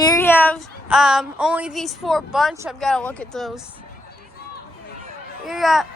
Here you have only these 4 bunch. I've got to look at those. You got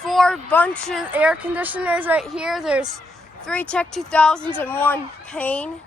4 bunches air conditioners right here. There's 3 Tech2000s and 1 Payne.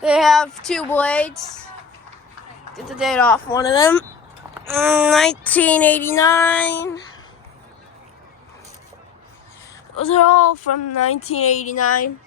They have 2 blades. Get the date off one of them. 1989. Those are all from 1989.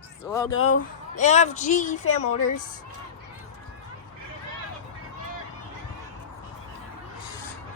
This is the logo. They have GE fan motors.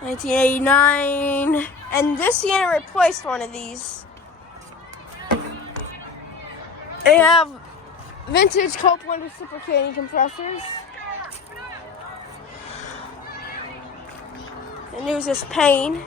1989. And this unit replaced one of these. They have vintage Copeland reciprocating compressors. And there's this Payne,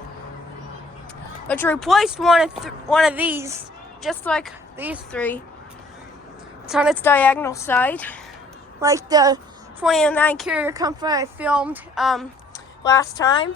which replaced one of these, just like these 3. It's on its diagonal side, like the 2009 Carrier Comfort I filmed last time.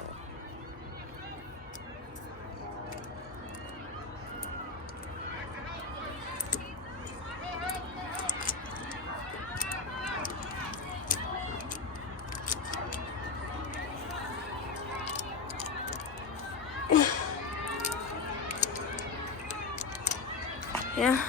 Yeah,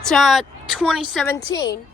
it's 2017.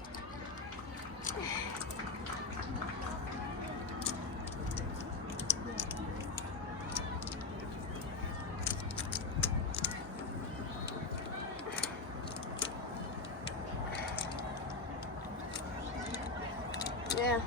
Yeah.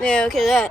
Yeah, look at that.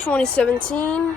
2017.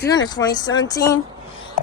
June of 2017.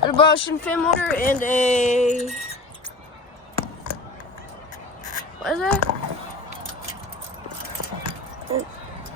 A Motion fan motor and a, what is that?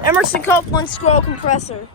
Emerson Copeland scroll compressor.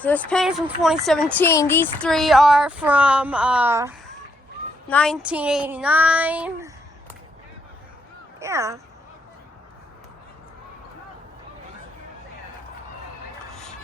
So this Payne is from 2017. These 3 are from 1989. Yeah.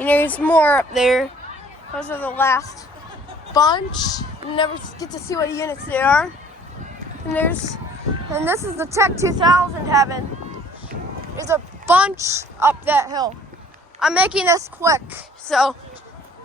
And there's more up there. Those are the last bunch. You never get to see what units they are. And this is the Tech2000 heaven. There's a bunch up that hill. I'm making this quick,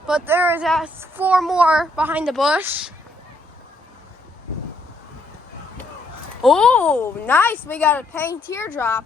but there is 4 more behind the bush. Oh, nice! We got a Payne teardrop.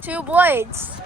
2 blades.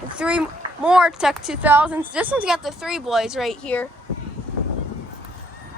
And 3 more Tech2000s. This one's got the 3 blades right here.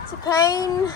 It's a Payne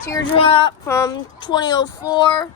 teardrop from 2004.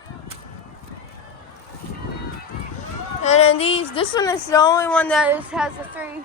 And then this one is the only one that has the 3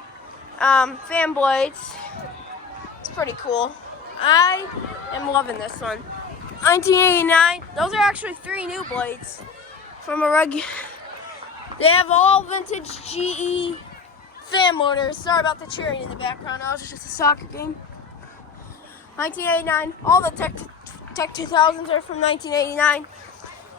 fan blades. It's pretty cool. I am loving this one. 1989. Those are actually 3 new blades from a regular. They have all vintage GE fan motors. Sorry about the cheering in the background. That was just a soccer game. 1989. All the Tech2000s are from 1989.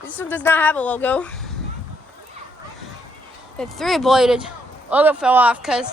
This one does not have a logo. It's 3-bladed. Logo fell off because,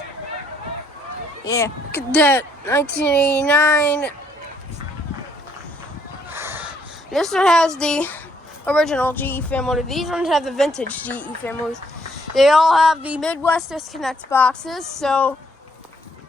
yeah, look at that. 1989. This one has the original GE fan motor. These ones have the vintage GE fan motors. They all have the Midwest disconnect boxes, so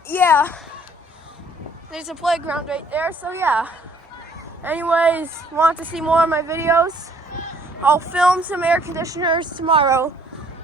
yeah. There's a playground right there, so yeah. Anyways, want to see more of my videos? I'll film some air conditioners tomorrow.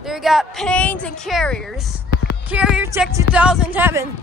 They got Paynes and Carriers. Carrier Tech2000 heaven.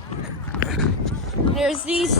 And there's these,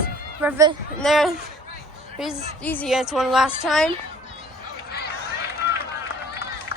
here's these units one last time.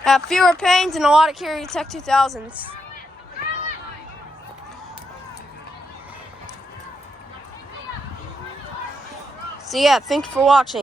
Have fewer Paynes and a lot of Carrier Tech2000s. So yeah, thank you for watching.